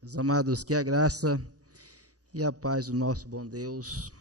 Meus amados, que a graça e a paz do nosso bom Deus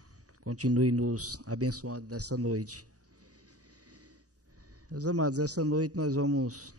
continue nos abençoando nessa noite. Meus amados, essa noite nós vamos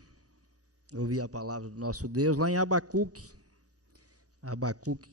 ouvir a palavra do nosso Deus lá em Abacuque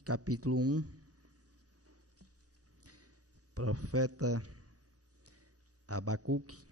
capítulo 1. Profeta Abacuque.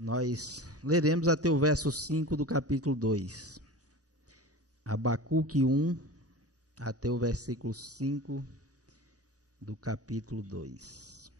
Nós leremos até o verso 5 do capítulo 2. Abacuque 1, até o versículo 5 do capítulo 2.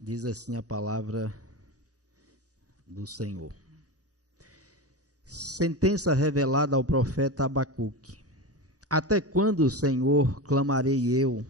Diz assim a palavra do Senhor. Sentença revelada ao profeta Abacuque. Até quando, Senhor, clamarei eu,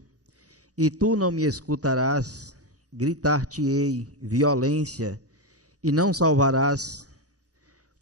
e tu não me escutarás? Gritar-te-ei violência, e não salvarás?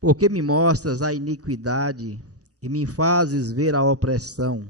Porque me mostras a iniquidade, e me fazes ver a opressão?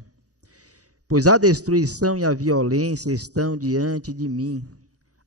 Pois a destruição e a violência estão diante de mim,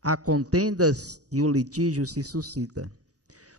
há contendas e o litígio se suscita.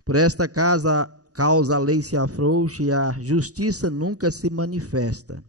Por esta causa a lei se afrouxa e a justiça nunca se manifesta.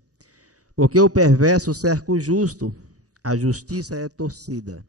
Porque o perverso cerca o justo, a justiça é torcida.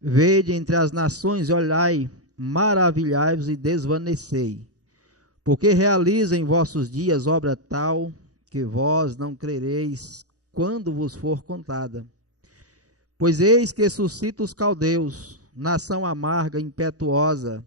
Vede entre as nações, olhai, maravilhai-vos e desvanecei. Porque realiza em vossos dias obra tal, que vós não crereis quando vos for contada. Pois eis que suscita os caldeus, nação amarga, impetuosa,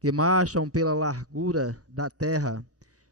que marcham pela largura da terra,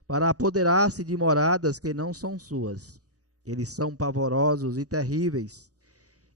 para apoderar-se de moradas que não são suas. Eles são pavorosos e terríveis,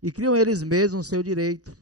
e criam eles mesmos seu direito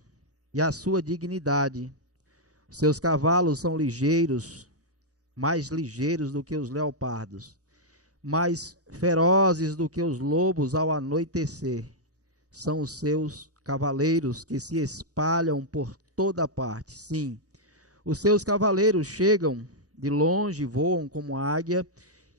e a sua dignidade. Os seus cavalos são ligeiros, mais ligeiros do que os leopardos, mais ferozes do que os lobos ao anoitecer. São os seus cavaleiros que se espalham por toda parte. Sim, os seus cavaleiros chegam de longe, voam como águia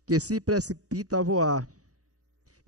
que se precipita a voar.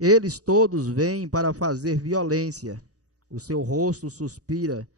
Eles todos vêm para fazer violência, o seu rosto suspira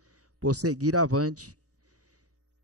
por seguir avante.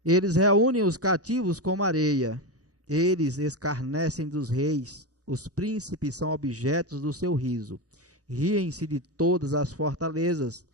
Eles reúnem os cativos como areia, eles escarnecem dos reis, os príncipes são objetos do seu riso. Riem-se de todas as fortalezas,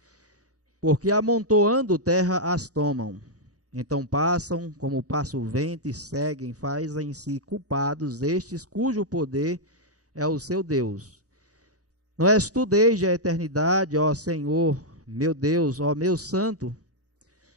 porque amontoando terra as tomam. Então passam, como passa o vento, e seguem, fazem-se culpados estes cujo poder é o seu Deus. Não és tu desde a eternidade, ó Senhor, meu Deus, ó meu santo?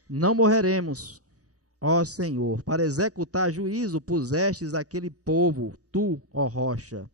Não morreremos, ó Senhor. Para executar juízo pusestes aquele povo, tu, ó rocha.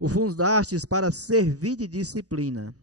O fundastes para servir de disciplina.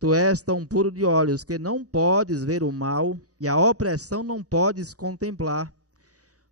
Tu és tão puro de olhos que não podes ver o mal, e a opressão não podes contemplar.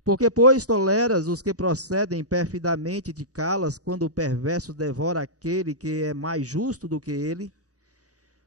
Porque, pois, toleras os que procedem perfidamente e te calas quando o perverso devora aquele que é mais justo do que ele?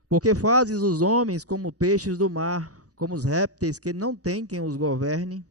Porque fazes os homens como peixes do mar, como os répteis que não têm quem os governe?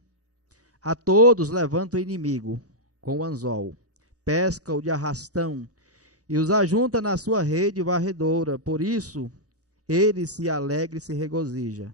A todos levanta o inimigo com o anzol, pesca-o de arrastão, e os ajunta na sua rede varredora. Por isso, ele se alegra e se regozija.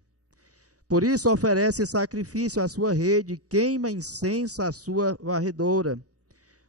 Por isso oferece sacrifício à sua rede, queima incenso à sua varredora,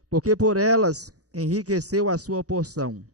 porque por elas enriqueceu a sua porção,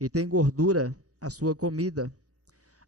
e tem gordura a sua comida.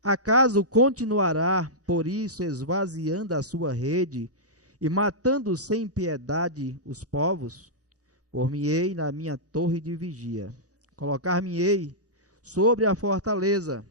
Acaso continuará, por isso, esvaziando a sua rede, e matando sem piedade os povos? Por-me-ei na minha torre de vigia, colocar-me-ei sobre a fortaleza,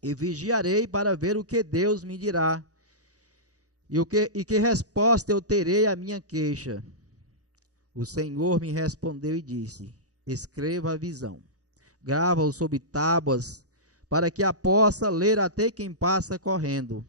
e vigiarei para ver o que Deus me dirá, e que resposta eu terei à minha queixa. O Senhor me respondeu e disse: escreva a visão, grava-o sobre tábuas, para que a possa ler até quem passa correndo.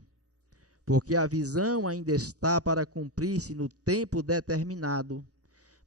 Porque a visão ainda está para cumprir-se no tempo determinado,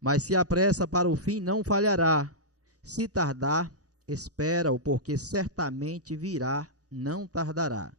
mas se apressa para o fim, não falhará. Se tardar, espera-o, porque certamente virá, não tardará.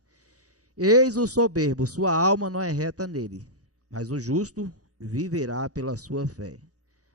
Eis o soberbo, sua alma não é reta nele, mas o justo viverá pela sua fé.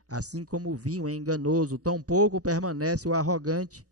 Assim como o vinho é enganoso, tão pouco permanece o arrogante,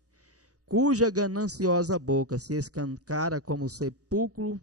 cuja gananciosa boca se escancara como o sepulcro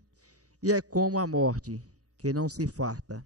e é como a morte, que não se farta.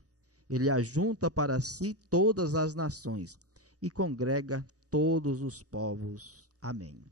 Ele ajunta para si todas as nações e congrega todos os povos. Amém.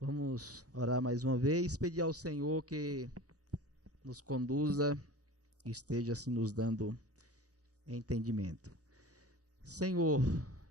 Vamos orar mais uma vez, pedir ao Senhor que nos conduza e esteja assim nos dando entendimento. Senhor,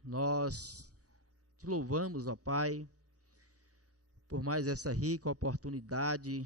nós te louvamos, ó Pai, por mais essa rica oportunidade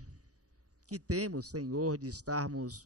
que temos, Senhor, de estarmos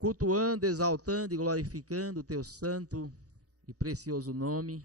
cultuando, exaltando e glorificando o teu santo e precioso nome.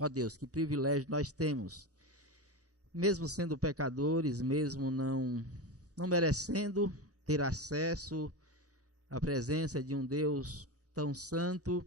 Ó Deus, que privilégio nós temos, mesmo sendo pecadores, mesmo não merecendo ter acesso à presença de um Deus tão santo,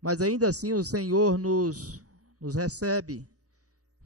mas ainda assim o Senhor nos recebe,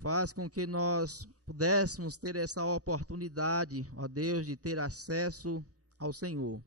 faz com que nós pudéssemos ter essa oportunidade, ó Deus, de ter acesso ao Senhor.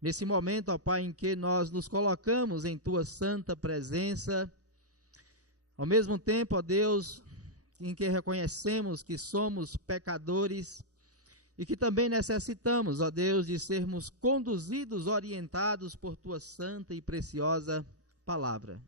Nesse momento, ó Pai, em que nós nos colocamos em Tua santa presença, ao mesmo tempo, ó Deus, em que reconhecemos que somos pecadores e que também necessitamos, ó Deus, de sermos conduzidos, orientados por Tua santa e preciosa palavra.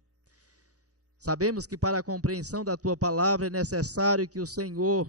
Sabemos que para a compreensão da Tua palavra é necessário que o Senhor,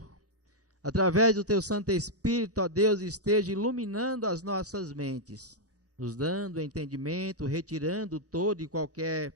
através do Teu Santo Espírito, ó Deus, esteja iluminando as nossas mentes, nos dando entendimento, retirando todo e qualquer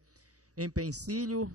empecilho,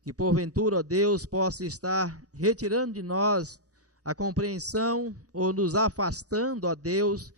que porventura, ó Deus, possa estar retirando de nós a compreensão ou nos afastando, ó Deus,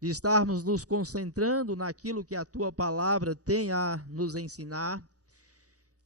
de estarmos nos concentrando naquilo que a Tua palavra tem a nos ensinar.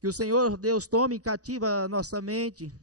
Que o Senhor, Deus, tome cativa a nossa mente,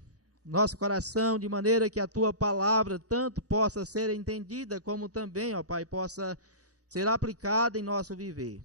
nosso coração, de maneira que a Tua palavra tanto possa ser entendida, como também, ó Pai, possa ser aplicada em nosso viver.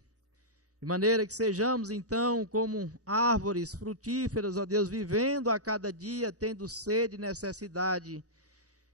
De maneira que sejamos, então, como árvores frutíferas, ó Deus, vivendo a cada dia, tendo sede e necessidade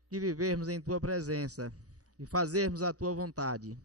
de vivermos em Tua presença e fazermos a Tua vontade.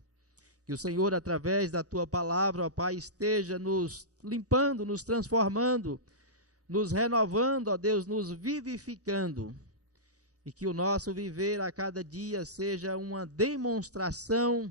Que o Senhor, através da Tua palavra, ó Pai, esteja nos limpando, nos transformando, nos renovando, ó Deus, nos vivificando. E que o nosso viver a cada dia seja uma demonstração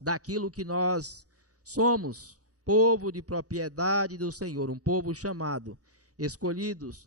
daquilo que nós somos, povo de propriedade do Senhor, um povo chamado, escolhidos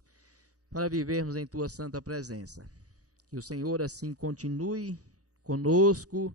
para vivermos em Tua santa presença. Que o Senhor assim continue conosco,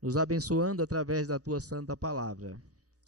nos abençoando através da Tua santa palavra.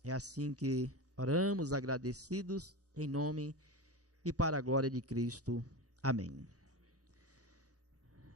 É assim que oramos, agradecidos, em nome e para a glória de Cristo. Amém.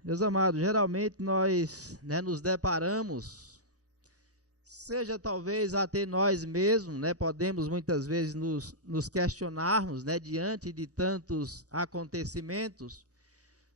Meus amados, geralmente nós nos deparamos, seja talvez até nós mesmos, podemos muitas vezes nos questionarmos, diante de tantos acontecimentos,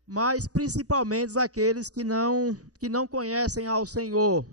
mas principalmente aqueles que não conhecem ao Senhor,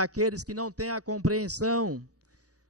aqueles que não têm a compreensão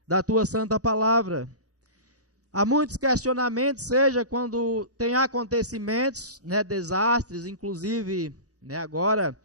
da Tua santa palavra. Há muitos questionamentos, seja quando tem acontecimentos, desastres, inclusive, agora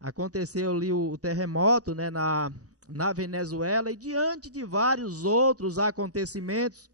aconteceu ali o terremoto, na Venezuela, e diante de vários outros acontecimentos,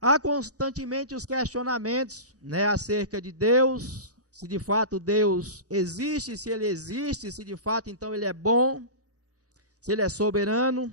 há constantemente os questionamentos, acerca de Deus, se de fato Deus existe, se Ele existe, se de fato então Ele é bom, se Ele é soberano,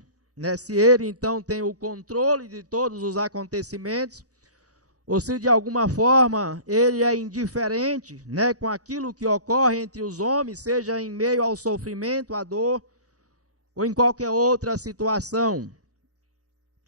se Ele então tem o controle de todos os acontecimentos, ou se de alguma forma Ele é indiferente, com aquilo que ocorre entre os homens, seja em meio ao sofrimento, à dor, ou em qualquer outra situação,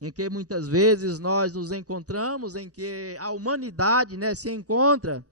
em que muitas vezes nós nos encontramos, em que a humanidade se encontra,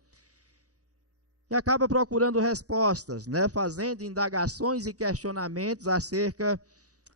e acaba procurando respostas, fazendo indagações e questionamentos acerca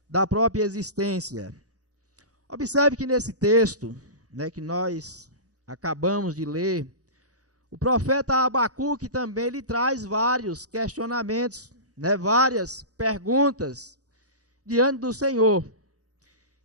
da própria existência. Observe que nesse texto, que nós acabamos de ler, o profeta Abacuque também ele traz vários questionamentos, várias perguntas diante do Senhor.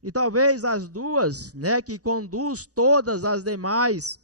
E talvez as duas, que conduz todas as demais,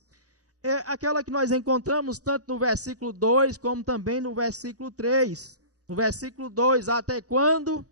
é aquela que nós encontramos tanto no versículo 2 como também no versículo 3. No versículo 2, até quando?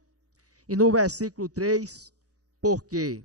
E no versículo 3, por quê?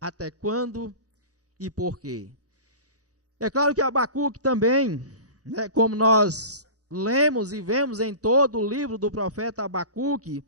Até quando e por quê? É claro que Abacuque também, né, como nós lemos e vemos em todo o livro do profeta Abacuque,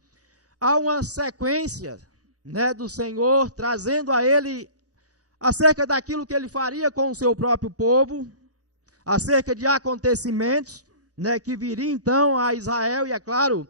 há uma sequência, né, do Senhor trazendo a ele acerca daquilo que ele faria com o seu próprio povo, acerca de acontecimentos, né, que viriam então a Israel, e é claro,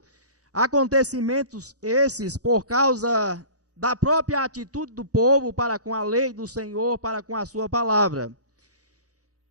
acontecimentos esses por causa da própria atitude do povo para com a lei do Senhor, para com a sua palavra.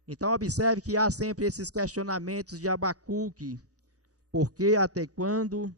Então observe que há sempre esses questionamentos de Abacuque, porque até quando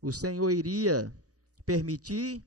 o Senhor iria permitir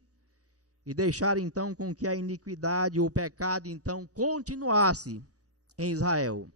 e deixar então com que a iniquidade, o pecado então continuasse em Israel.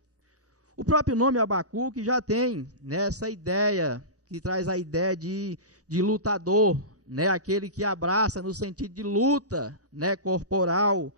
O próprio nome Abacuque já tem nessa ideia, que traz a ideia de lutador, né, aquele que abraça no sentido de luta, né, corporal,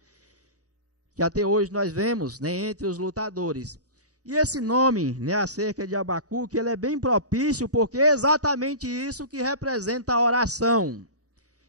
que até hoje nós vemos, né, entre os lutadores. E esse nome, né, acerca de Abacuque, ele é bem propício, porque é exatamente isso que representa a oração.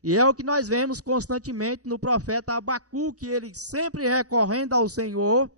E é o que nós vemos constantemente no profeta Abacuque, ele sempre recorrendo ao Senhor,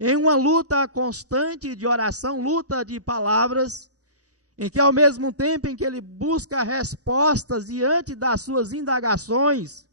em uma luta constante de oração, luta de palavras, em que ao mesmo tempo em que ele busca respostas diante das suas indagações,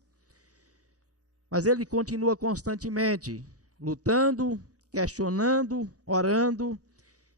mas ele continua constantemente lutando, questionando, orando,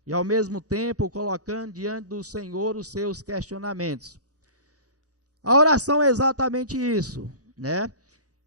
e ao mesmo tempo colocando diante do Senhor os seus questionamentos. A oração é exatamente isso, né?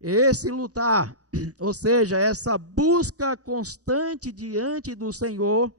Esse lutar, ou seja, essa busca constante diante do Senhor,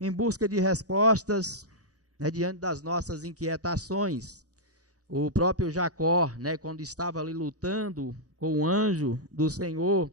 em busca de respostas, né, diante das nossas inquietações. O próprio Jacó, né, quando estava ali lutando com o anjo do Senhor,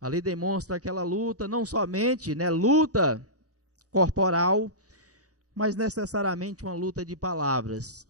ali demonstra aquela luta, não somente, né, luta corporal, mas necessariamente uma luta de palavras,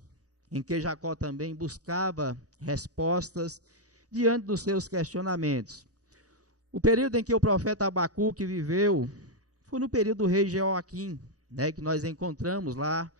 em que Jacó também buscava respostas diante dos seus questionamentos. O período em que o profeta Abacuque viveu foi no período do rei Jeoaquim, né, que nós encontramos lá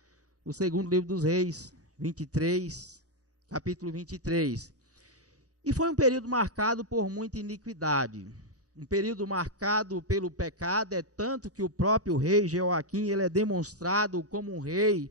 no segundo livro dos reis, 23, capítulo 23. E foi um período marcado por muita iniquidade, um período marcado pelo pecado, é tanto que o próprio rei Jeoaquim, ele é demonstrado como um rei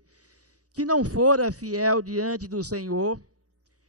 que não fora fiel diante do Senhor.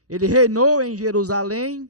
Ele reinou em Jerusalém,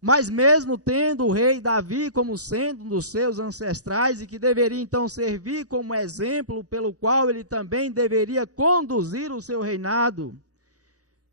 mas mesmo tendo o rei Davi como sendo um dos seus ancestrais, e que deveria então servir como exemplo pelo qual ele também deveria conduzir o seu reinado,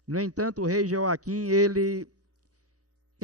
no entanto o rei Jeoaquim, ele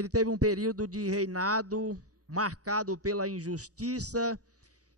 teve um período de reinado marcado pela injustiça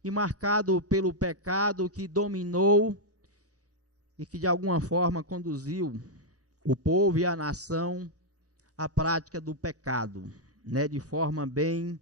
e marcado pelo pecado que dominou e que de alguma forma conduziu o povo e a nação à prática do pecado, né, de forma bem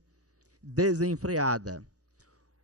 desenfreada.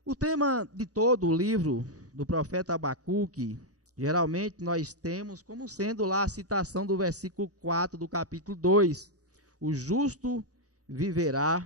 O tema de todo o livro do profeta Abacuque, geralmente nós temos como sendo lá a citação do versículo 4 do capítulo 2, o justo viverá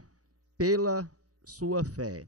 pela sua fé.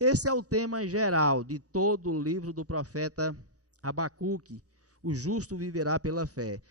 Esse é o tema geral de todo o livro do profeta Abacuque, o justo viverá pela fé.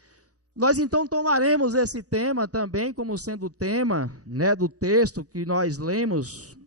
Nós então tomaremos esse tema também como sendo o tema, né, do texto que nós lemos.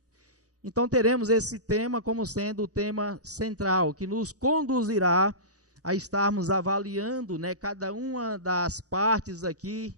Então teremos esse tema como sendo o tema central, que nos conduzirá a estarmos avaliando, né, cada uma das partes aqui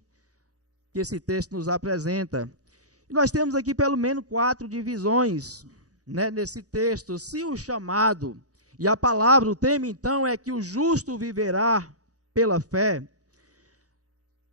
que esse texto nos apresenta. E nós temos aqui pelo menos 4 divisões, né, nesse texto. Se o chamado e a palavra, o tema então é que o justo viverá pela fé.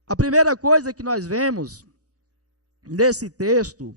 A primeira coisa que nós vemos nesse texto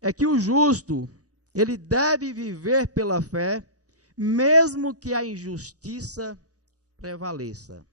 é que o justo, ele deve viver pela fé, mesmo que a injustiça prevaleça.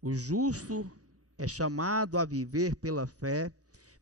O justo é chamado a viver pela fé,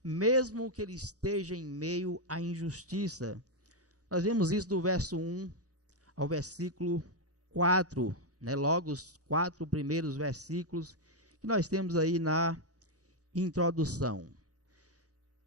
mesmo que ele esteja em meio à injustiça. Nós vemos isso do verso 1 ao versículo 4, né? Logo os 4 primeiros versículos que nós temos aí na introdução.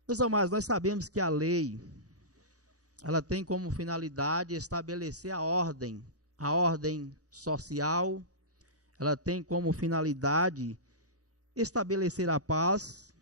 Meus amados, nós sabemos que a lei ela tem como finalidade estabelecer a ordem social, ela tem como finalidade estabelecer a paz,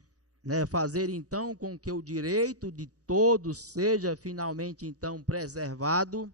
né, fazer então com que o direito de todos seja finalmente então preservado.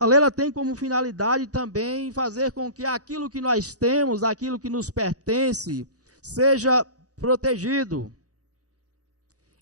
A lei ela tem como finalidade também fazer com que aquilo que nós temos, aquilo que nos pertence, seja protegido.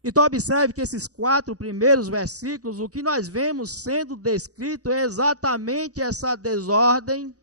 Então observe que esses 4 primeiros versículos, o que nós vemos sendo descrito é exatamente essa desordem,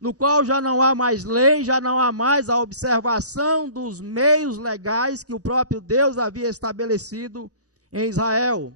no qual já não há mais lei, já não há mais a observação dos meios legais que o próprio Deus havia estabelecido em Israel.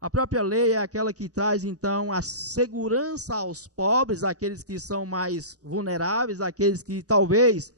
A própria lei é aquela que traz, então, a segurança aos pobres, aqueles que são mais vulneráveis, aqueles que talvez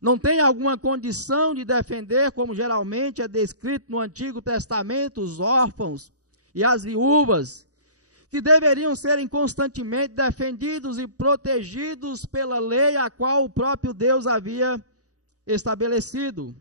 não têm alguma condição de defender, como geralmente é descrito no Antigo Testamento, os órfãos e as viúvas, que deveriam serem constantemente defendidos e protegidos pela lei a qual o próprio Deus havia estabelecido.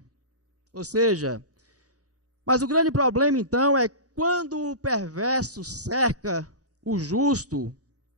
Ou seja, mas o grande problema então é quando o perverso cerca o justo,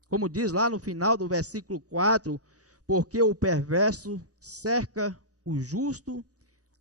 como diz lá no final do versículo 4, porque o perverso cerca o justo,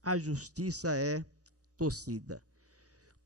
a justiça é torcida.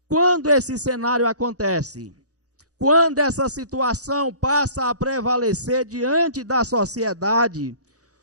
Quando esse cenário acontece, quando essa situação passa a prevalecer diante da sociedade,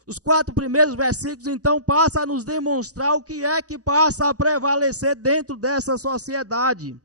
os 4 primeiros versículos então passam a nos demonstrar o que é que passa a prevalecer dentro dessa sociedade.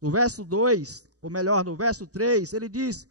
No verso 2, ou melhor, no verso 3, ele diz: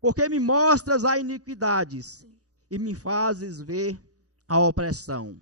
porque me mostras as iniquidades e me fazes ver a opressão.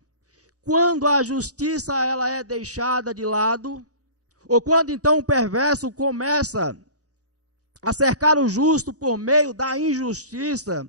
Quando a justiça ela é deixada de lado, ou quando então o perverso começa a cercar o justo por meio da injustiça,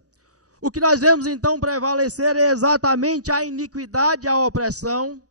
o que nós vemos então prevalecer é exatamente a iniquidade e a opressão.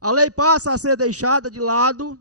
A lei passa a ser deixada de lado,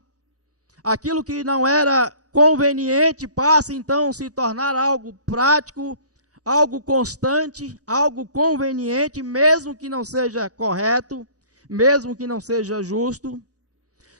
aquilo que não era conveniente passa então a se tornar algo prático, algo constante, algo conveniente, mesmo que não seja correto, mesmo que não seja justo.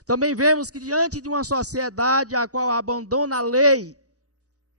Também vemos que diante de uma sociedade a qual abandona a lei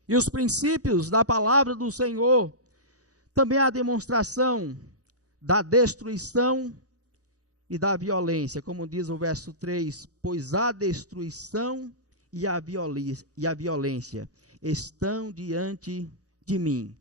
e os princípios da palavra do Senhor, também há a demonstração da destruição e da violência, como diz o verso 3, pois a destruição e a violência estão diante de mim,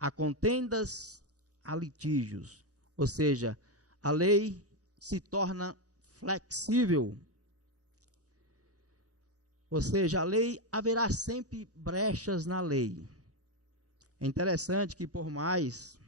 há contendas, há litígios, ou seja, a lei se torna flexível. Ou seja, a lei, haverá sempre brechas na lei. É interessante que por mais,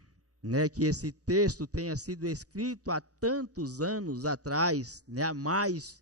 né, que esse texto tenha sido escrito há tantos anos atrás, né, há mais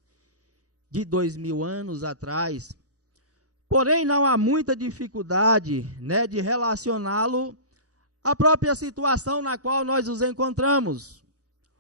de 2000 anos atrás, porém não há muita dificuldade, né, de relacioná-lo à própria situação na qual nós nos encontramos,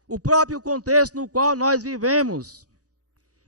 o próprio contexto no qual nós vivemos,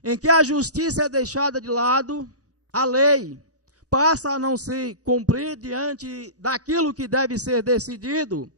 em que a justiça é deixada de lado, a lei passa a não se cumprir diante daquilo que deve ser decidido,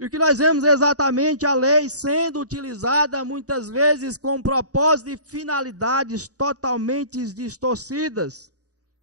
e o que nós vemos é exatamente a lei sendo utilizada muitas vezes com propósito e finalidades totalmente distorcidas,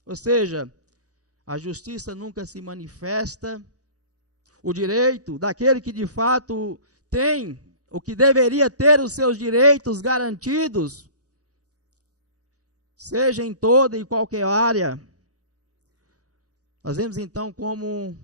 ou seja, a justiça nunca se manifesta, o direito daquele que de fato tem, o que deveria ter os seus direitos garantidos, seja em toda e qualquer área. Nós vemos então como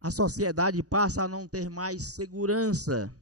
a sociedade passa a não ter mais segurança.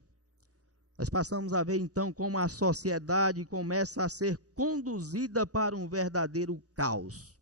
Nós passamos a ver então como a sociedade começa a ser conduzida para um verdadeiro caos.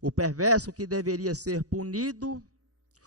O perverso que deveria ser punido,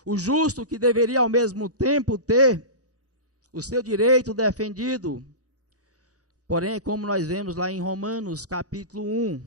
o justo que deveria ao mesmo tempo ter o seu direito defendido. Porém, como nós vemos lá em Romanos capítulo 1,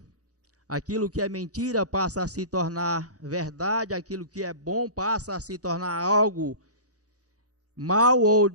aquilo que é mentira passa a se tornar verdade, aquilo que é bom passa a se tornar algo mal, ou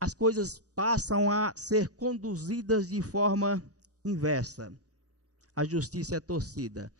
as coisas passam a ser conduzidas de forma inversa. A justiça é torcida.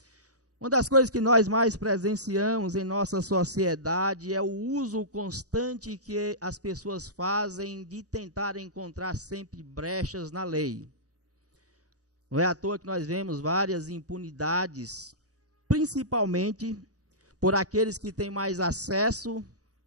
Uma das coisas que nós mais presenciamos em nossa sociedade é o uso constante que as pessoas fazem de tentar encontrar sempre brechas na lei. Não é à toa que nós vemos várias impunidades, principalmente por aqueles que têm mais acesso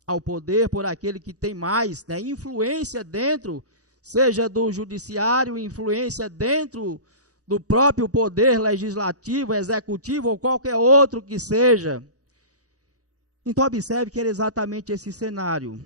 ao poder, por aquele que tem mais, né, influência dentro, seja do judiciário, influência dentro do próprio poder legislativo, executivo ou qualquer outro que seja. Então observe que era exatamente esse cenário.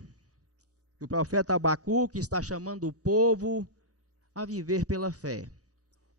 O profeta Abacuque está chamando o povo a viver pela fé,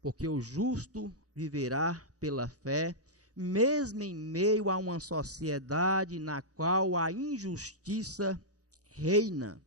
porque o justo viverá pela fé, mesmo em meio a uma sociedade na qual a injustiça reina,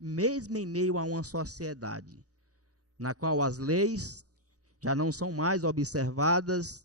mesmo em meio a uma sociedade na qual as leis já não são mais observadas,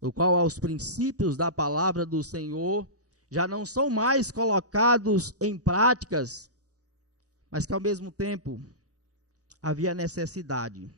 no qual os princípios da palavra do Senhor já não são mais colocados em práticas, mas que ao mesmo tempo havia necessidade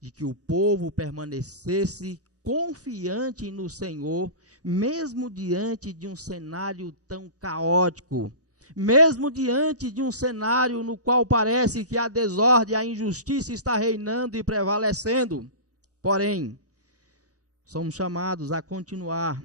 de que o povo permanecesse confiante no Senhor, mesmo diante de um cenário tão caótico, mesmo diante de um cenário no qual parece que a desordem, a injustiça está reinando e prevalecendo. Porém, somos chamados a continuar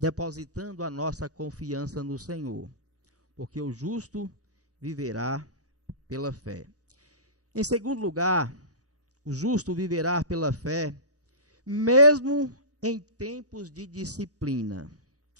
depositando a nossa confiança no Senhor, porque o justo viverá pela fé. Em segundo lugar, o justo viverá pela fé, mesmo em tempos de disciplina.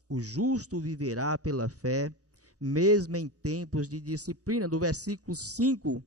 O justo viverá pela fé, mesmo em tempos de disciplina, do versículo 5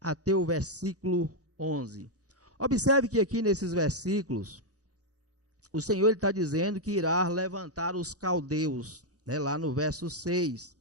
até o versículo 11. Observe que aqui nesses versículos, o Senhor está dizendo que irá levantar os caldeus, né, lá no verso 6.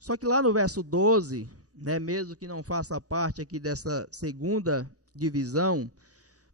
Só que lá no verso 12, né, mesmo que não faça parte aqui dessa segunda divisão,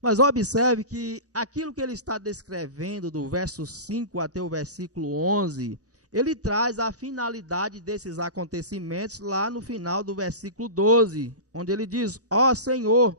mas observe que aquilo que ele está descrevendo do verso 5 até o versículo 11, ele traz a finalidade desses acontecimentos lá no final do versículo 12, onde ele diz: ó Senhor,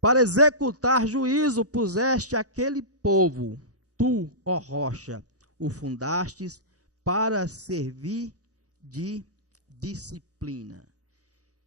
para executar juízo puseste aquele povo, tu, ó rocha, o fundastes para servir de disciplina.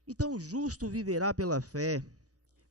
Então o justo viverá pela fé,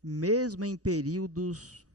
mesmo em períodos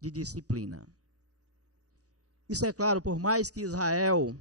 de disciplina. Isso é claro, por mais que Israel,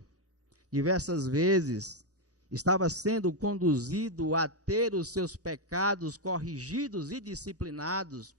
diversas vezes, estava sendo conduzido a ter os seus pecados corrigidos e disciplinados,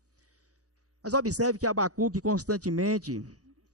mas observe que Abacuque constantemente,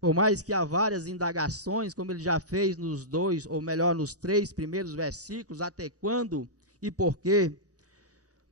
por mais que há várias indagações, como ele já fez nos 2, ou melhor, nos 3 primeiros versículos, até quando e por quê,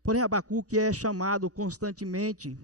porém Abacuque é chamado constantemente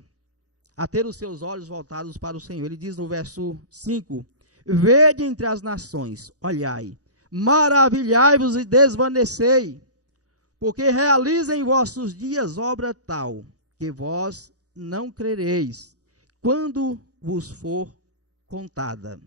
a ter os seus olhos voltados para o Senhor. Ele diz no verso 5, vede entre as nações, olhai, maravilhai-vos e desvanecei, porque realiza em vossos dias obra tal, que vós não crereis, quando vos for contada.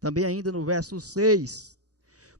Também ainda no verso 6,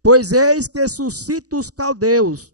pois eis que suscita os caldeus,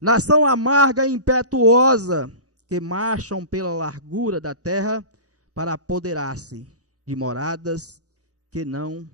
nação amarga e impetuosa, que marcham pela largura da terra para apoderar-se de moradas que não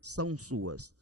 são suas.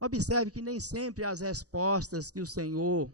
Observe que nem sempre as respostas que o Senhor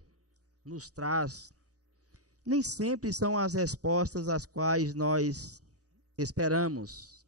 nos traz, nem sempre são as respostas às quais nós esperamos.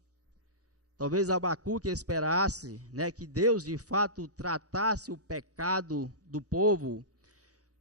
Talvez Abacuque esperasse, né, que Deus de fato tratasse o pecado do povo,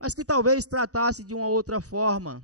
mas que talvez tratasse de uma outra forma,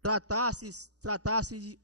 tratasse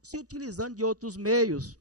se utilizando de outros meios.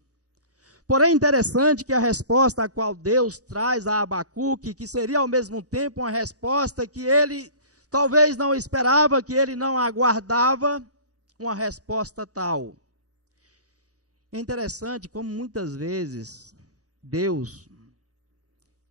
Porém, é interessante que a resposta a qual Deus traz a Abacuque, que seria ao mesmo tempo uma resposta que ele talvez não esperava, que ele não aguardava, uma resposta tal. É interessante como muitas vezes Deus,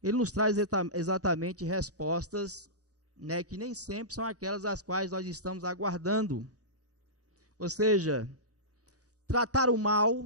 ele nos traz exatamente respostas, né, que nem sempre são aquelas as quais nós estamos aguardando. Ou seja, tratar o mal,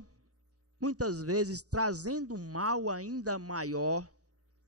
muitas vezes trazendo um mal ainda maior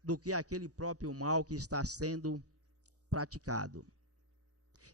do que aquele próprio mal que está sendo praticado.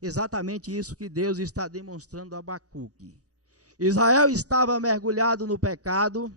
Exatamente isso que Deus está demonstrando a Abacuque. Israel estava mergulhado no pecado,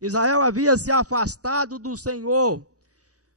Israel havia se afastado do Senhor,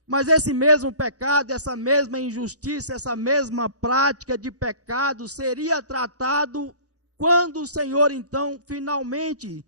mas esse mesmo pecado, essa mesma injustiça, essa mesma prática de pecado seria tratado quando o Senhor então finalmente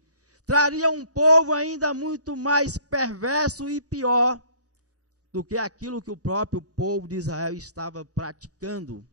traria um povo ainda muito mais perverso e pior do que aquilo que o próprio povo de Israel estava praticando.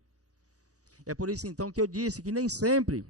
É por isso então que eu disse que nem sempre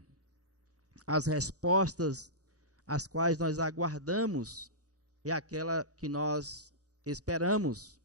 as respostas as quais nós aguardamos é aquela que nós esperamos.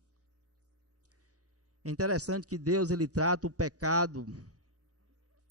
É interessante que Deus ele trata o pecado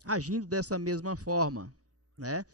agindo dessa mesma forma, né?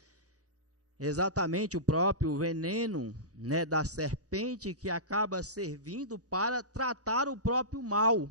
Exatamente o próprio veneno, né, da serpente que acaba servindo para tratar o próprio mal,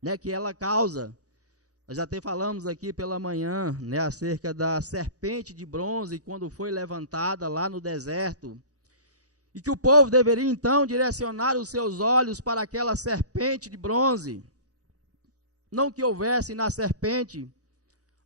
né, que ela causa. Nós já até falamos aqui pela manhã, né, acerca da serpente de bronze, quando foi levantada lá no deserto, e que o povo deveria então direcionar os seus olhos para aquela serpente de bronze. Não que houvesse na serpente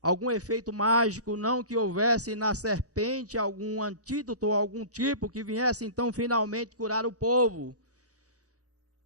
algum efeito mágico, não que houvesse na serpente algum antídoto ou algum tipo que viesse então finalmente curar o povo.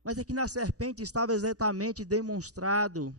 Mas é que na serpente estava exatamente demonstrado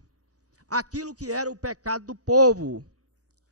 aquilo que era o pecado do povo,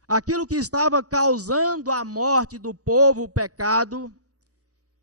aquilo que estava causando a morte do povo, o pecado,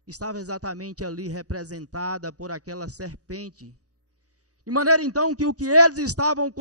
estava exatamente ali representada por aquela serpente. De maneira então que o que eles estavam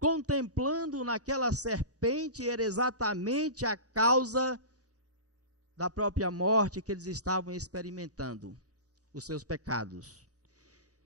contemplando naquela serpente era exatamente a causa da própria morte que eles estavam experimentando, os seus pecados.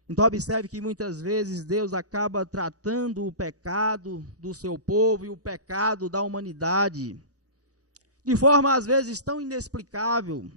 Então observe que muitas vezes Deus acaba tratando o pecado do seu povo e o pecado da humanidade de forma às vezes tão inexplicável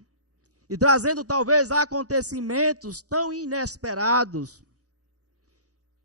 e trazendo talvez acontecimentos tão inesperados.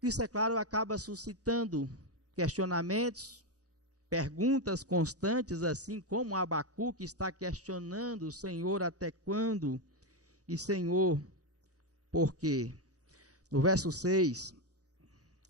Isso, é claro, acaba suscitando questionamentos, perguntas constantes, assim como Abacuque está questionando o Senhor até quando e Senhor, por quê? No verso 6,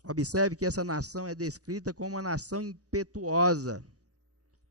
observe que essa nação é descrita como uma nação impetuosa,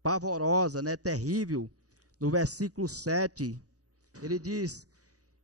pavorosa, né, terrível. No versículo 7, ele diz: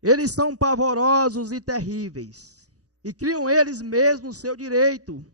eles são pavorosos e terríveis, e criam eles mesmos seu direito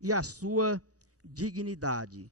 e a sua dignidade.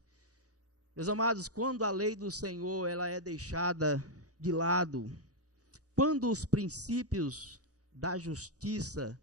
Meus amados, quando a lei do Senhor ela é deixada de lado, quando os princípios da justiça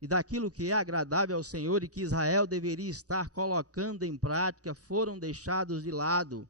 e daquilo que é agradável ao Senhor e que Israel deveria estar colocando em prática foram deixados de lado,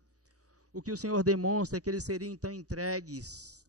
o que o Senhor demonstra é que eles seriam então entregues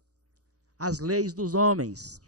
às leis dos homens.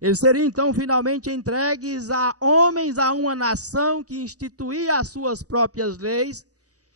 Eles seriam então finalmente entregues a homens, a uma nação que instituía as suas próprias leis,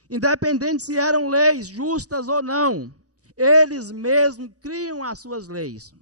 independente se eram leis justas ou não. Eles mesmos criam as suas leis.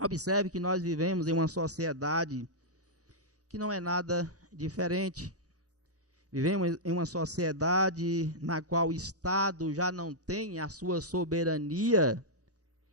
Observe que nós vivemos em uma sociedade que não é nada diferente. Vivemos em uma sociedade na qual o Estado já não tem a sua soberania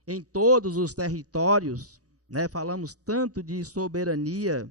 em todos os territórios, né? Falamos tanto de soberania,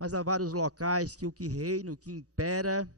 mas há vários locais que o que reina, o que impera,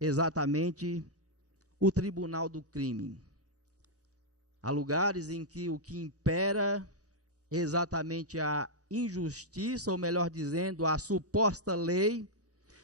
exatamente o tribunal do crime. Há lugares em que o que impera é exatamente a injustiça, ou melhor dizendo, a suposta lei,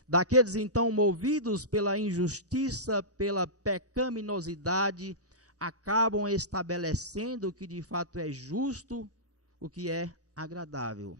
daqueles então movidos pela injustiça, pela pecaminosidade, acabam estabelecendo o que de fato é justo, o que é agradável.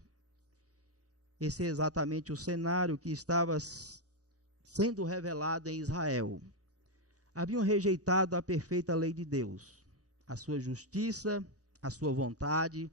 Esse é exatamente o cenário que estava sendo revelado em Israel. Haviam rejeitado a perfeita lei de Deus, a sua justiça, a sua vontade,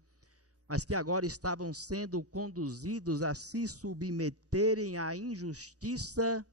mas que agora estavam sendo conduzidos a se submeterem à injustiça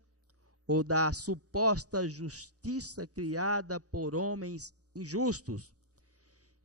ou da suposta justiça criada por homens injustos,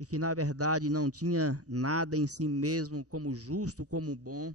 e que na verdade não tinha nada em si mesmo como justo, como bom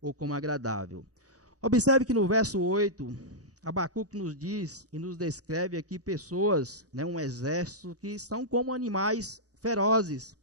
ou como agradável. Observe que no verso 8, Abacuque nos diz e nos descreve aqui pessoas, né, um exército que são como animais ferozes.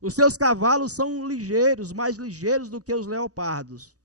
Os seus cavalos são ligeiros, mais ligeiros do que os leopardos,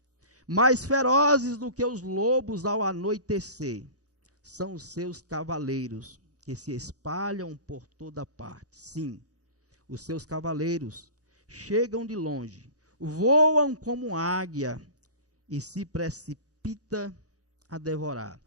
mais ferozes do que os lobos ao anoitecer. São os seus cavaleiros que se espalham por toda parte. Sim, os seus cavaleiros chegam de longe, voam como águia e se precipita a devorar.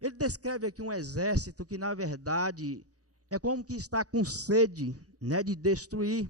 Ele descreve aqui um exército que, na verdade, é como que está com sede, né, de destruir.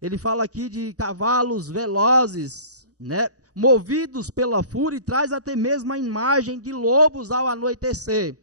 Ele fala aqui de cavalos velozes, né, movidos pela fúria, e traz até mesmo a imagem de lobos ao anoitecer.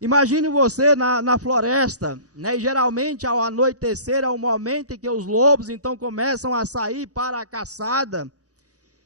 Imagine você na floresta, né, e geralmente ao anoitecer é o momento em que os lobos então começam a sair para a caçada,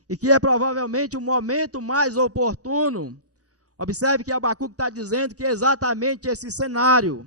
e que é provavelmente o momento mais oportuno. Observe que Abacuque está dizendo que é exatamente esse cenário.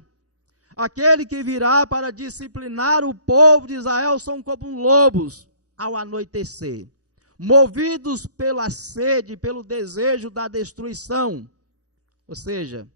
Aquele que virá para disciplinar o povo de Israel são como lobos ao anoitecer, movidos pela sede, pelo desejo da destruição. Ou seja,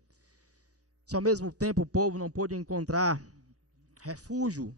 se ao mesmo tempo o povo não pôde encontrar refúgio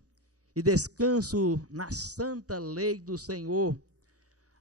e descanso na santa lei do Senhor,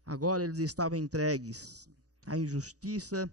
agora eles estavam entregues à injustiça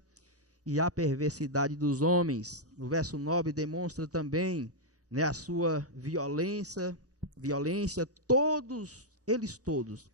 e à perversidade dos homens. No verso 9 demonstra também, né, a sua violência, eles todos,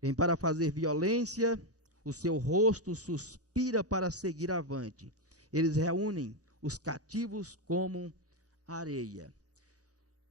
vêm para fazer violência, o seu rosto suspira para seguir avante. Eles reúnem os cativos como areia.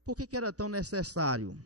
Por que era tão necessário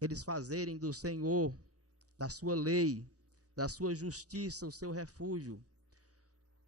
eles fazerem do Senhor, da sua lei, da sua justiça, o seu refúgio?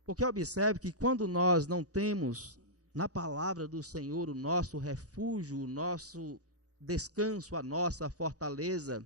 Porque observe que quando nós não temos na palavra do Senhor o nosso refúgio, o nosso descanso, a nossa fortaleza,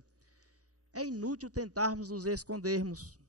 é inútil tentarmos nos escondermos.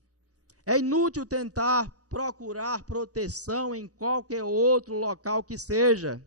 É inútil tentar procurar proteção em qualquer outro local que seja.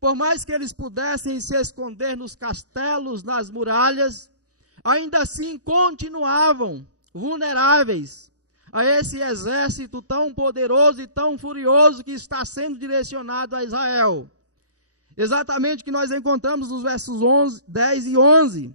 Por mais que eles pudessem se esconder nos castelos, nas muralhas, ainda assim continuavam vulneráveis a esse exército tão poderoso e tão furioso que está sendo direcionado a Israel. Exatamente o que nós encontramos nos versos 10 e 11.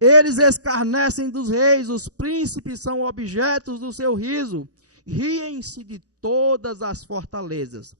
Eles escarnecem dos reis, os príncipes são objetos do seu riso, riem-se de todas as fortalezas,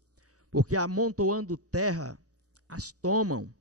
porque amontoando terra, as tomam,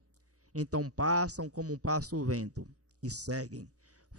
então passam como passa o vento, e seguem,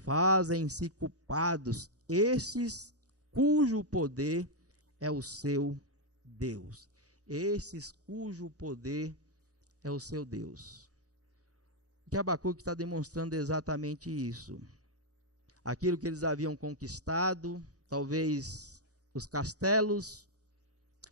fazem-se culpados, esses cujo poder é o seu Deus. Esses cujo poder é o seu Deus. O que Abacuque está demonstrando é exatamente isso. Aquilo que eles haviam conquistado, talvez os castelos,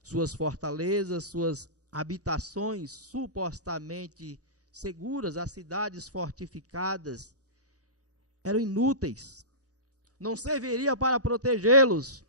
suas fortalezas, suas habitações supostamente seguras, as cidades fortificadas, eram inúteis. Não serviria para protegê-los,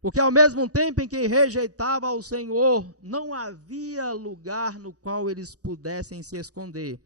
porque ao mesmo tempo em que rejeitava o Senhor, não havia lugar no qual eles pudessem se esconder.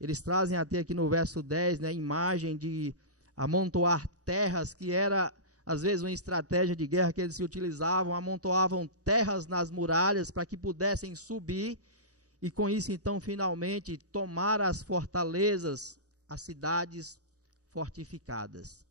Eles trazem até aqui no verso 10, né, a imagem de amontoar terras, que era às vezes uma estratégia de guerra que eles se utilizavam, amontoavam terras nas muralhas para que pudessem subir, e com isso então finalmente tomar as fortalezas, as cidades fortificadas.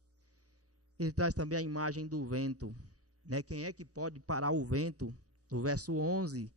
Ele traz também a imagem do vento, né? Quem é que pode parar o vento? No verso 11,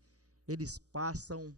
eles passam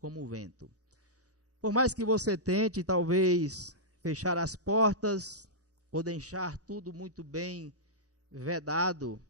como o vento. Por mais que você tente, talvez, fechar as portas, ou deixar tudo muito bem vedado,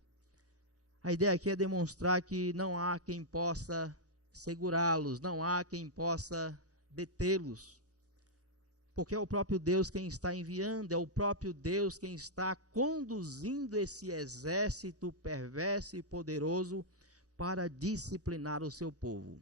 a ideia aqui é demonstrar que não há quem possa segurá-los, não há quem possa detê-los. Porque é o próprio Deus quem está enviando, é o próprio Deus quem está conduzindo esse exército perverso e poderoso para disciplinar o seu povo.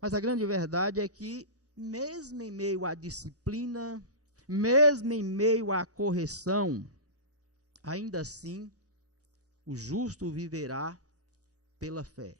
Mas a grande verdade é que, mesmo em meio à disciplina, mesmo em meio à correção, ainda assim, o justo viverá pela fé.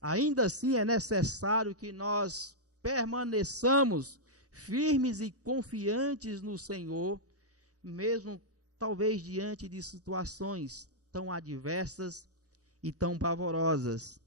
Ainda assim é necessário que nós permaneçamos firmes e confiantes no Senhor, mesmo talvez diante de situações tão adversas e tão pavorosas,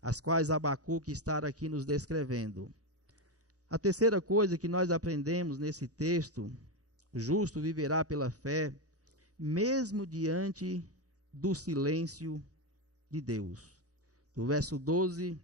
as quais Abacuque está aqui nos descrevendo. A terceira coisa que nós aprendemos nesse texto, o justo viverá pela fé, mesmo diante do silêncio de Deus. Do verso 12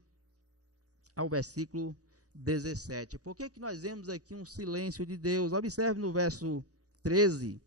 ao versículo 17. Por que nós vemos aqui um silêncio de Deus? Observe no verso 13.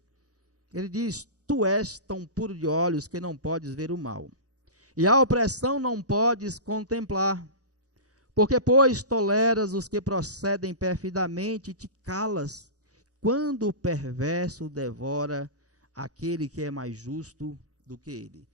Ele diz: tu és tão puro de olhos que não podes ver o mal, e a opressão não podes contemplar. Porque, pois, toleras os que procedem perfidamente e te calas, quando o perverso devora aquele que é mais justo do que ele.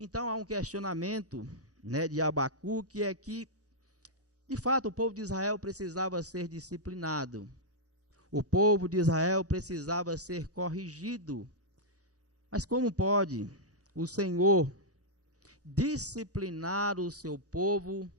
Então, há um questionamento, né, de Abacuque, é que, de fato, o povo de Israel precisava ser disciplinado. O povo de Israel precisava ser corrigido. Mas como pode o Senhor disciplinar o seu povo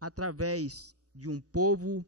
através de um povo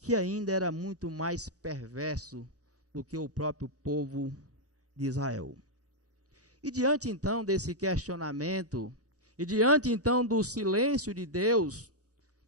que ainda era muito mais perverso do que o próprio povo de Israel? E diante então desse questionamento, e diante então do silêncio de Deus,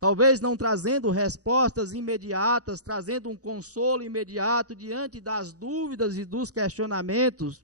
talvez não trazendo respostas imediatas, trazendo um consolo imediato diante das dúvidas e dos questionamentos,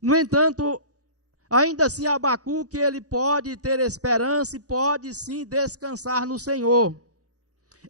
no entanto, ainda assim Abacuque, ele pode ter esperança e pode sim descansar no Senhor.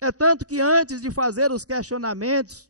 É tanto que antes de fazer os questionamentos,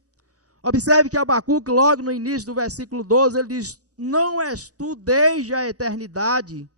observe que Abacuque, logo no início do versículo 12, ele diz: não és tu desde a eternidade,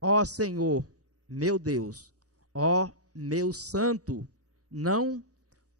ó Senhor, meu Deus, ó meu santo, não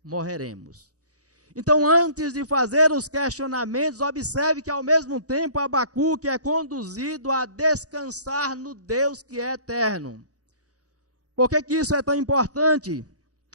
morreremos. Então, antes de fazer os questionamentos, observe que ao mesmo tempo Abacuque é conduzido a descansar no Deus que é eterno. Por que isso é tão importante?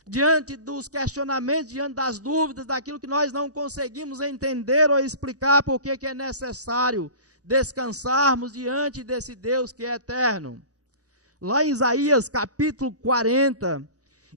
Diante dos questionamentos, diante das dúvidas, daquilo que nós não conseguimos entender ou explicar, por que é necessário descansarmos diante desse Deus que é eterno. Lá em Isaías capítulo 40,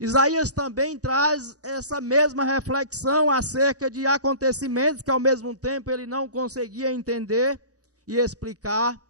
Isaías também traz essa mesma reflexão acerca de acontecimentos que ao mesmo tempo ele não conseguia entender e explicar,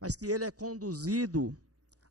mas que ele é conduzido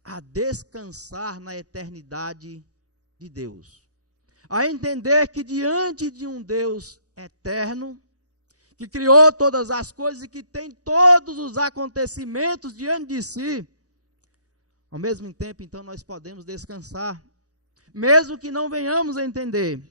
a descansar na eternidade de Deus, a entender que diante de um Deus eterno, que criou todas as coisas e que tem todos os acontecimentos diante de si, ao mesmo tempo, então, nós podemos descansar, mesmo que não venhamos a entender.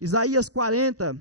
Isaías 40,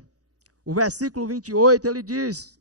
o versículo 28, ele diz: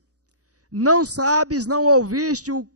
não sabes, não ouviste o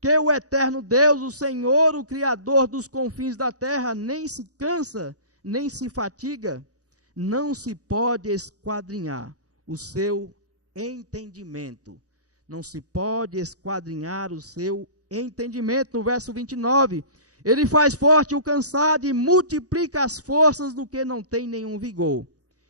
que o eterno Deus, o Senhor, o Criador dos confins da terra, nem se cansa, nem se fatiga, não se pode esquadrinhar o seu entendimento. Não se pode esquadrinhar o seu entendimento. No verso 29, ele faz forte o cansado e multiplica as forças do que não tem nenhum vigor.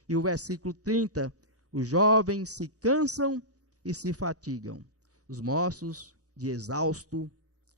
E o versículo 30, os jovens se cansam e se fatigam, os moços de exausto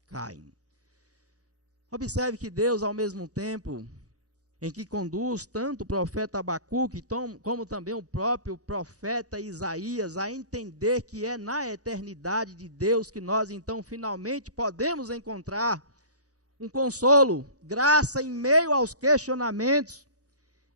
caem. Observe que Deus, ao mesmo tempo em que conduz tanto o profeta Abacuque, como também o próprio profeta Isaías, a entender que é na eternidade de Deus que nós então finalmente podemos encontrar um consolo, graça em meio aos questionamentos.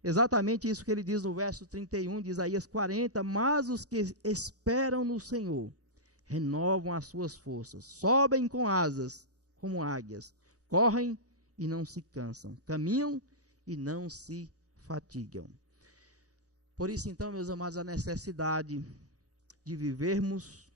Exatamente isso que ele diz no verso 31 de Isaías 40, mas os que esperam no Senhor renovam as suas forças, sobem com asas como águias, correm e não se cansam, caminham e não se fatigam. Por isso, então, meus amados, a necessidade de vivermos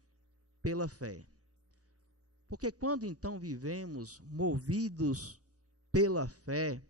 pela fé. Porque quando, então, vivemos movidos pela fé,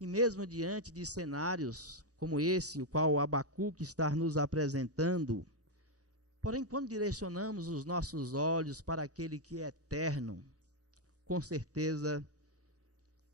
e mesmo diante de cenários como esse, o qual o Abacuque está nos apresentando, porém, quando direcionamos os nossos olhos para aquele que é eterno, com certeza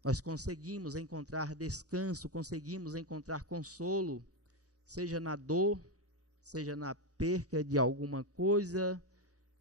nós conseguimos encontrar descanso, conseguimos encontrar consolo, seja na dor, seja na perca de alguma coisa,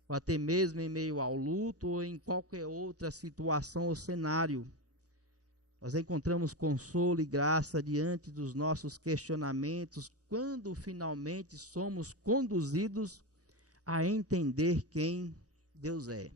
ou até mesmo em meio ao luto, ou em qualquer outra situação ou cenário. Nós encontramos consolo e graça diante dos nossos questionamentos, quando finalmente somos conduzidos a entender quem Deus é.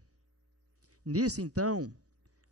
Nisso, então,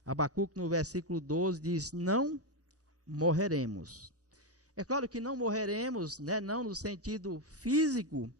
Abacuque no versículo 12 diz: não morreremos. É claro que não morreremos, né, não no sentido físico,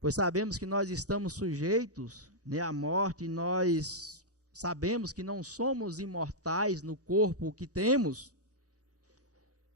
pois sabemos que nós estamos sujeitos, né, à morte, e nós sabemos que não somos imortais no corpo que temos,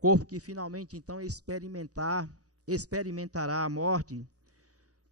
corpo que finalmente então experimentará a morte.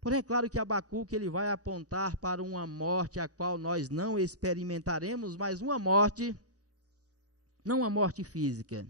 Porém, é claro que Abacuque ele vai apontar para uma morte a qual nós não experimentaremos, mas uma morte Não uma morte física,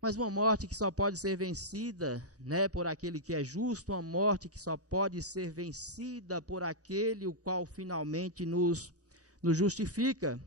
mas uma morte que só pode ser vencida, né, por aquele que é justo, uma morte que só pode ser vencida por aquele o qual finalmente nos justifica.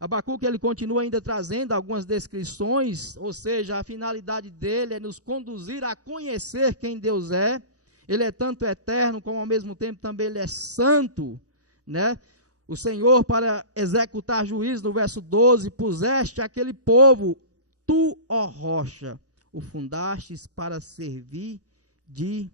Abacuque, ele continua ainda trazendo algumas descrições, ou seja, a finalidade dele é nos conduzir a conhecer quem Deus é. Ele é tanto eterno, como ao mesmo tempo também ele é santo, né? O Senhor, para executar juízo, no verso 12, puseste aquele povo, tu, ó rocha, o fundastes para servir de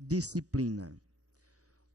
disciplina.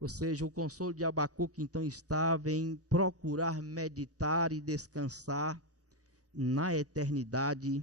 Ou seja, o consolo de Abacuque então estava em procurar meditar e descansar na eternidade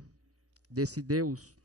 desse Deus.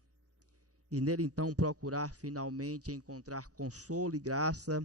E nele então procurar finalmente encontrar consolo e graça,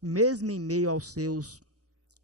mesmo em meio aos seus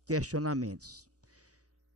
questionamentos.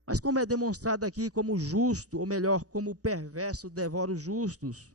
Mas como é demonstrado aqui como justo, ou melhor, como o perverso devora os justos.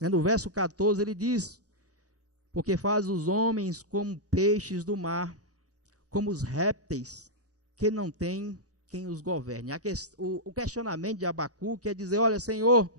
No verso 14 ele diz: porque faz os homens como peixes do mar, como os répteis, que não tem quem os governe. O questionamento de Abacuque é dizer: olha, Senhor,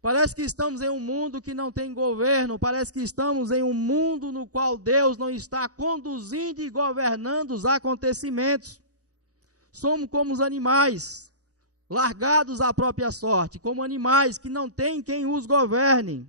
parece que estamos em um mundo que não tem governo, parece que estamos em um mundo no qual Deus não está conduzindo e governando os acontecimentos. Somos como os animais, largados à própria sorte, como animais que não tem quem os governe.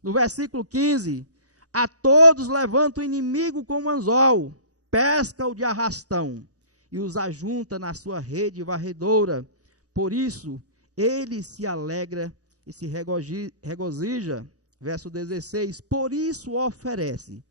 No versículo 15, a todos levanta o inimigo como anzol, pesca-o de arrastão, e os ajunta na sua rede varredora. Por isso, ele se alegra e se regozija. Verso 16, por isso oferece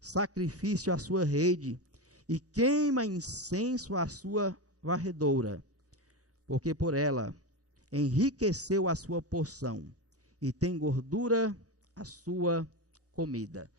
sacrifício à sua rede, e queima incenso à sua varredora, porque por ela enriqueceu a sua porção, e tem gordura a sua comida.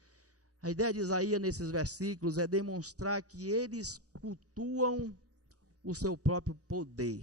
A ideia de Isaías nesses versículos é demonstrar que eles cultuam o seu próprio poder,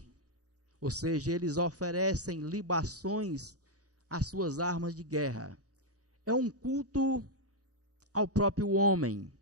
ou seja, eles oferecem libações às suas armas de guerra. É um culto ao próprio homem,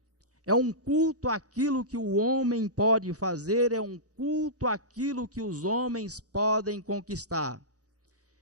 é um culto àquilo que o homem pode fazer, é um culto àquilo que os homens podem conquistar.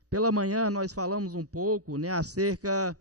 Pela manhã nós falamos um pouco, né, acerca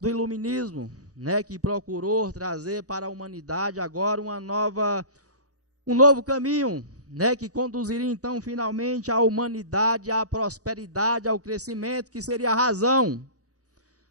do iluminismo, né, que procurou trazer para a humanidade agora um novo caminho, né, que conduziria então finalmente a humanidade à prosperidade, ao crescimento, que seria a razão.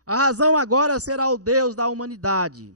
A razão agora será o Deus da humanidade.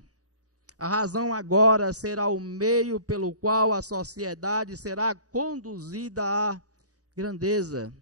A razão agora será o meio pelo qual a sociedade será conduzida à grandeza.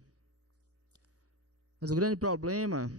Mas o grande problema,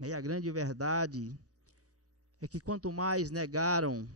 e a grande verdade, é que quanto mais negaram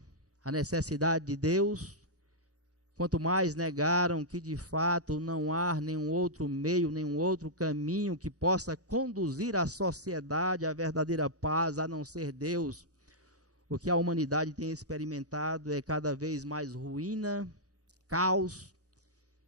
a necessidade de Deus, quanto mais negaram que de fato não há nenhum outro meio, nenhum outro caminho que possa conduzir a sociedade à verdadeira paz, a não ser Deus, o que a humanidade tem experimentado é cada vez mais ruína, caos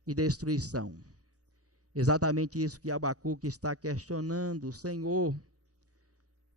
e destruição. Exatamente isso que Abacuque está questionando: Senhor,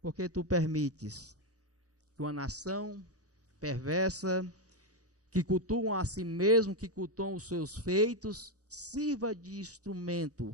por que tu permites que uma nação perversa, que cultuam a si mesmo, que cultuam os seus feitos, sirva de instrumento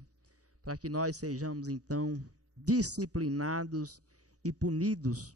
para que nós sejamos então disciplinados e punidos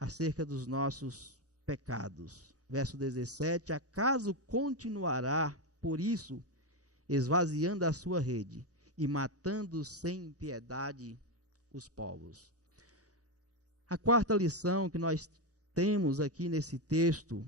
acerca dos nossos pecados? Verso 17, acaso continuará, por isso, esvaziando a sua rede e matando sem piedade os povos? A quarta lição que nós temos aqui nesse texto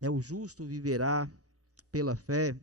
é: o justo viverá pela fé.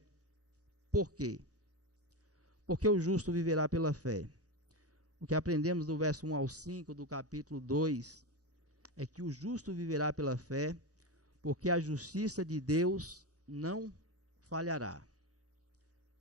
Por quê? Porque o justo viverá pela fé. O que aprendemos do verso 1 ao 5 do capítulo 2 é que o justo viverá pela fé, porque a justiça de Deus não falhará.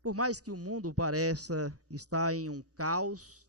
Por mais que o mundo pareça estar em um caos,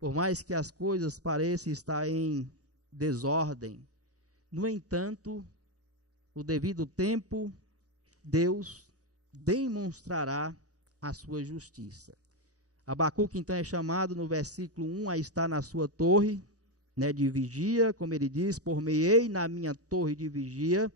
por mais que as coisas pareçam estar em desordem, no entanto, no devido tempo, Deus demonstrará a sua justiça. Abacuque então é chamado no versículo 1 a estar na sua torre, né, de vigia, como ele diz: por-me-ei na minha torre de vigia,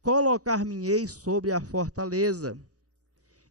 colocar-me-ei sobre a fortaleza,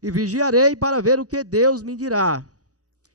e vigiarei para ver o que Deus me dirá.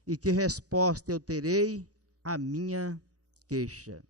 e que resposta eu terei à minha queixa?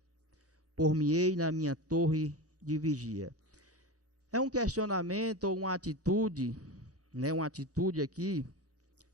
Por-me-ei na minha torre de vigia. É um questionamento ou uma atitude, né, uma atitude aqui,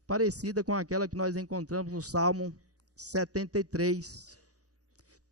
parecida com aquela que nós encontramos no Salmo 73.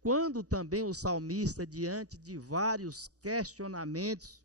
Quando também o salmista, diante de vários questionamentos,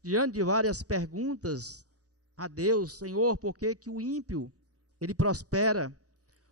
diante de várias perguntas a Deus, Senhor, por que que o ímpio, ele prospera?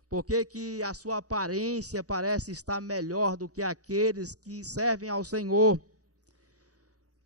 Por que que a sua aparência parece estar melhor do que aqueles que servem ao Senhor?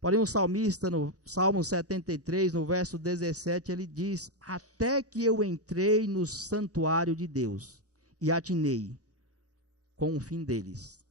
Porém, o salmista, no Salmo 73, no verso 17, ele diz: até que eu entrei no santuário de Deus e atinei com o fim deles.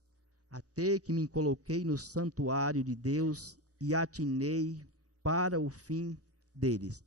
Até que me coloquei no santuário de Deus e atinei para o fim deles.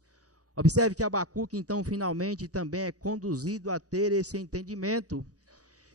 Observe que Abacuque, então, finalmente também é conduzido a ter esse entendimento,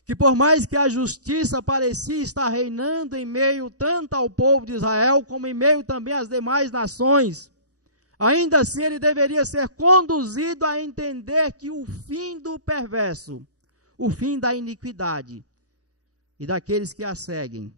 que por mais que a justiça parecia estar reinando em meio tanto ao povo de Israel, como em meio também às demais nações, ainda assim ele deveria ser conduzido a entender que o fim do perverso, o fim da iniquidade e daqueles que a seguem,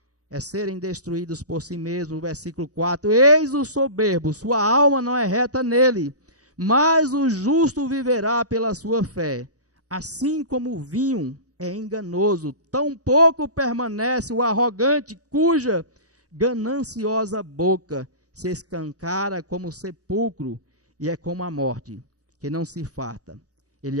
é serem destruídos por si mesmos. Versículo 4, eis o soberbo, sua alma não é reta nele, mas o justo viverá pela sua fé. Assim como o vinho é enganoso, tão pouco permanece o arrogante, cuja gananciosa boca se escancara como o sepulcro, e é como a morte, que não se farta. Ele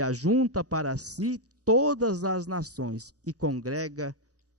ajunta para si todas as nações e congrega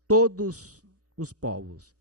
todos os povos.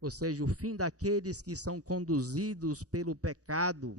Ou seja, o fim daqueles que são conduzidos pelo pecado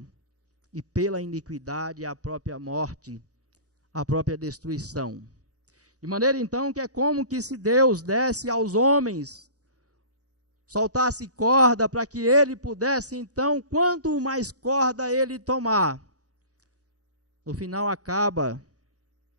e pela iniquidade é a própria morte, a própria destruição. De maneira então que é como que se Deus desse aos homens, soltasse corda para que ele pudesse então, quanto mais corda ele tomar, no final acaba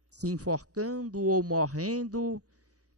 se enforcando ou morrendo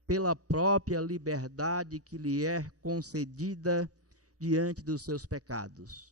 pela própria liberdade que lhe é concedida diante dos seus pecados.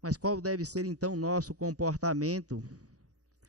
Mas qual deve ser então o nosso comportamento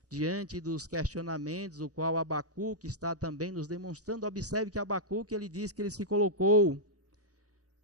diante dos questionamentos, o qual Abacuque está também nos demonstrando? Observe que Abacuque, ele diz que ele se colocou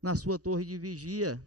na sua torre de vigia.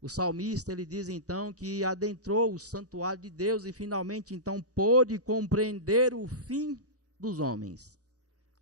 O salmista, ele diz então que adentrou o santuário de Deus e finalmente então pôde compreender o fim dos homens.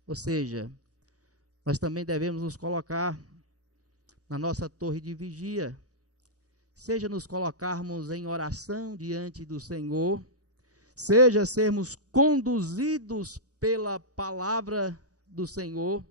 Ou seja, nós também devemos nos colocar na nossa torre de vigia, seja nos colocarmos em oração diante do Senhor, seja sermos conduzidos pela palavra do Senhor.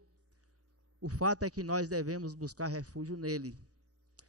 O fato é que nós devemos buscar refúgio nele,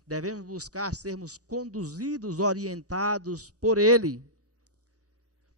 devemos buscar sermos conduzidos, orientados por ele.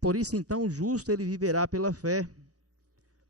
Por isso então o justo ele viverá pela fé.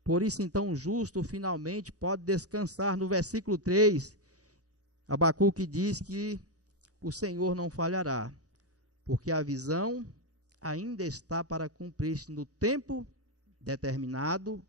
Por isso então o justo finalmente pode descansar. No versículo 3, Abacuque diz que o Senhor não falhará, porque a visão ainda está para cumprir-se no tempo determinado,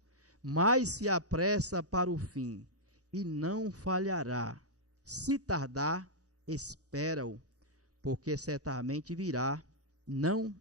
mas se apressa para o fim, e não falhará. Se tardar, espera-o, porque certamente virá, não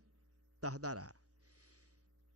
tardará.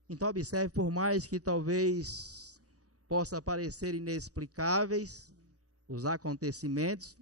Então observe, por mais que talvez possa parecer inexplicáveis os acontecimentos,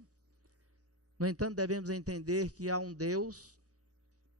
no entanto devemos entender que há um Deus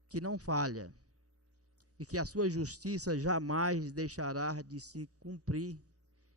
que não falha, e que a sua justiça jamais deixará de se cumprir,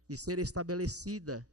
de ser estabelecida,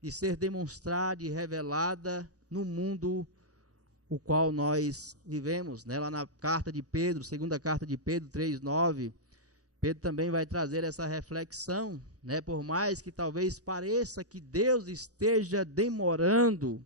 de ser demonstrada e revelada no mundo o qual nós vivemos, né? Lá na carta de Pedro, segunda carta de Pedro 3:9, Pedro também vai trazer essa reflexão, né? Por mais que talvez pareça que Deus esteja demorando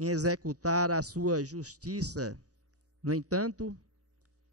em executar a sua justiça, no entanto,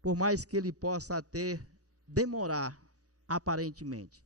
por mais que ele possa até demorar aparentemente,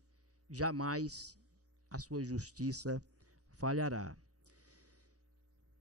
jamais a sua justiça falhará.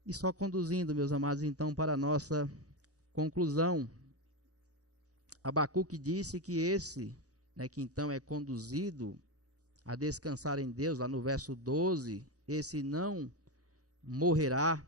E só conduzindo, meus amados, então, para a nossa conclusão, Abacuque disse que esse, né, que então é conduzido a descansar em Deus, lá no verso 12, esse não morrerá,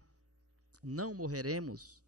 não morreremos.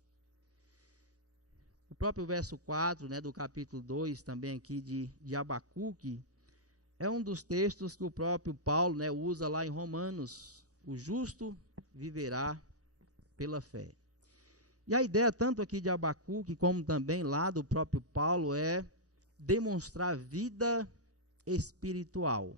O próprio verso 4, né, do capítulo 2, também aqui de Abacuque, é um dos textos que o próprio Paulo, né, usa lá em Romanos. O justo viverá pela fé. E a ideia tanto aqui de Abacuque, como também lá do próprio Paulo, é demonstrar vida espiritual,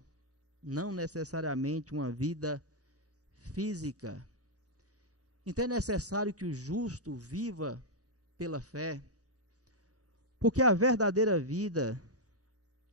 não necessariamente uma vida física. Então é necessário que o justo viva pela fé, porque a verdadeira vida,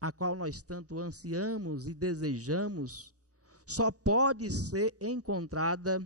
a qual nós tanto ansiamos e desejamos, só pode ser encontrada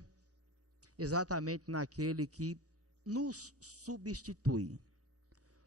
exatamente naquele que nos substitui.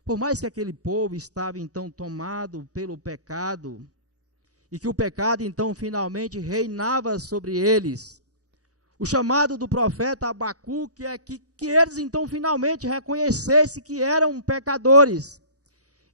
Por mais que aquele povo estava então tomado pelo pecado, e que o pecado então finalmente reinava sobre eles, o chamado do profeta Abacuque é que eles então finalmente reconhecessem que eram pecadores,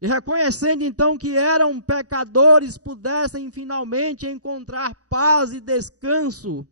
e reconhecendo então que eram pecadores, pudessem finalmente encontrar paz e descanso,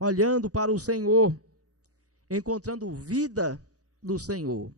olhando para o Senhor, encontrando vida no Senhor.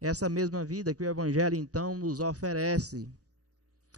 Essa mesma vida que o Evangelho então nos oferece,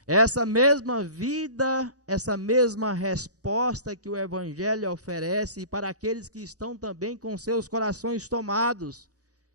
essa mesma vida, essa mesma resposta que o Evangelho oferece para aqueles que estão também com seus corações tomados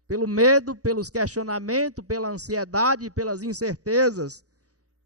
pelo medo, pelos questionamentos, pela ansiedade, pelas incertezas,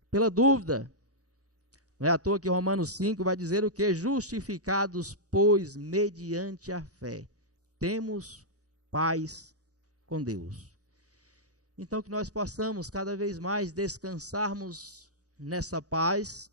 pela dúvida. Não é à toa que Romanos 5 vai dizer o que? Justificados, pois, mediante a fé, temos paz com Deus. Então que nós possamos cada vez mais descansarmos nessa paz,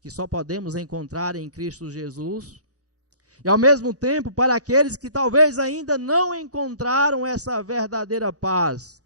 que só podemos encontrar em Cristo Jesus, e ao mesmo tempo, para aqueles que talvez ainda não encontraram essa verdadeira paz,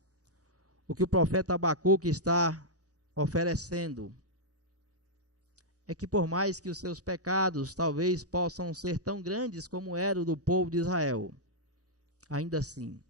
o que o profeta Abacuque está oferecendo, é que por mais que os seus pecados talvez possam ser tão grandes como era o do povo de Israel, ainda assim,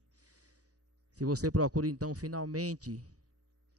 se você procura então finalmente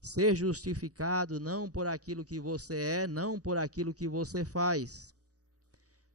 ser justificado não por aquilo que você é, não por aquilo que você faz,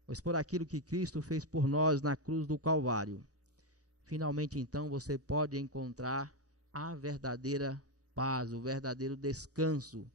mas por aquilo que Cristo fez por nós na cruz do Calvário, finalmente então você pode encontrar a verdadeira paz, o verdadeiro descanso.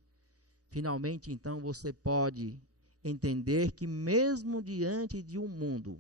Finalmente então você pode entender que mesmo diante de um mundo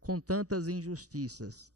com tantas injustiças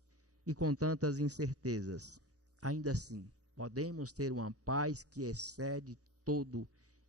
e com tantas incertezas, ainda assim podemos ter uma paz que excede todo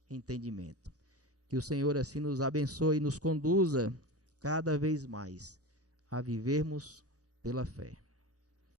entendimento. Que o Senhor assim nos abençoe e nos conduza cada vez mais a vivermos pela fé.